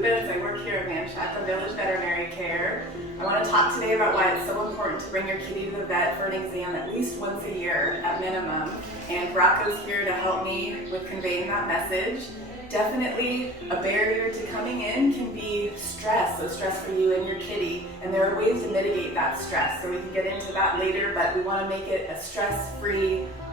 Lubitz. I work here at Manchaca Village Veterinary Care. I want to talk today about why it's so important to bring your kitty to the vet for an exam at least once a year at minimum. And Rocco's here to help me with conveying that message. Definitely a barrier to coming in can be stress, so stress for you and your kitty, and there are ways to mitigate that stress, so we can get into that later, but we want to make it a stress-free,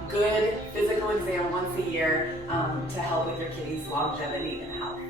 good physical exam once a year to help with your kitty's longevity and health.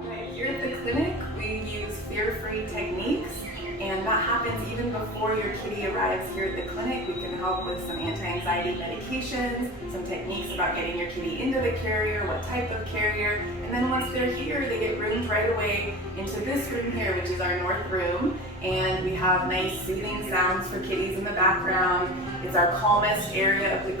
Here at the clinic, we use fear-free techniques, and that happens even before your kitty arrives here at the clinic. We can help with some anti-anxiety medications, some techniques about getting your kitty into the carrier, what type of carrier, and then once they're here, they get roomed right away into this room here, which is our north room, and we have nice soothing sounds for kitties in the background. It's our calmest area of the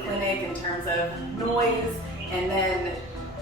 clinic in terms of noise, and then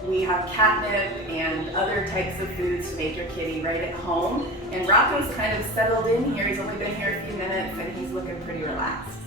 we have catnip and other types of foods to make your kitty right at home. And Rocco's kind of settled in here. He's only been here a few minutes and he's looking pretty relaxed.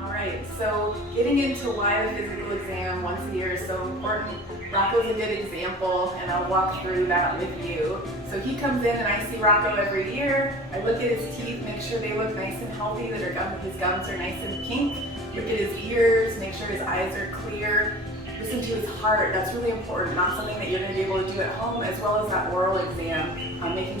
All right, so getting into why the physical exam once a year is so important. Rocco's a good example, and I'll walk through that with you. So he comes in and I see Rocco every year. I look at his teeth, make sure they look nice and healthy, that his gums are nice and pink. Look at his ears, make sure his eyes are clear. Listen to his heart, that's really important, not something that you're going to be able to do at home, as well as that oral exam, making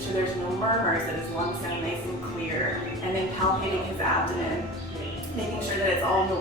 sure there's no murmurs, that his lungs sound nice and clear, and then palpating his abdomen, making sure that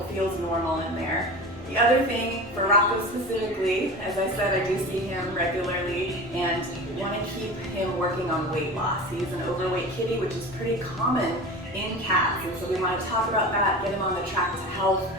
feels normal in there. The other thing for Rocco specifically, as I said, I do see him regularly and want to keep him working on weight loss. He's an overweight kitty, which is pretty common in cats, and so we want to talk about that, get him on the track to health,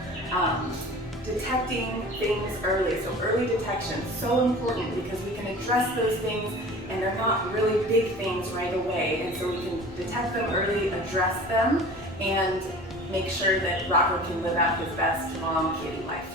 detecting things early. So early detection, so important because we can address those things and they're not really big things right away, and so we can detect them early, address them, and make sure that Rocco can live out his best long kitty life.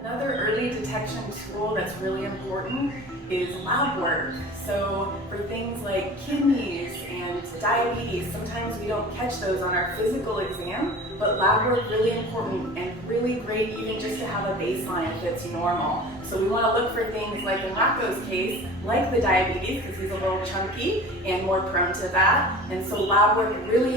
Another early detection tool that's really important is lab work. So for things like kidneys and diabetes, sometimes we don't catch those on our physical exam, but lab work really important and really great even just to have a baseline if it's normal. So we want to look for things like in Rocco's case, like the diabetes, because he's a little chunky and more prone to that. And so lab work really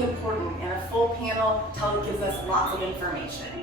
important, and a full panel gives us lots of information.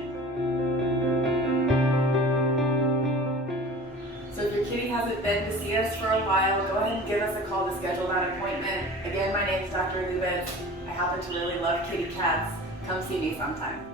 So if your kitty hasn't been to see us for a while, go ahead and give us a call to schedule that appointment. Again, my name is Dr. Lubitz. I happen to really love kitty cats. Come see me sometime.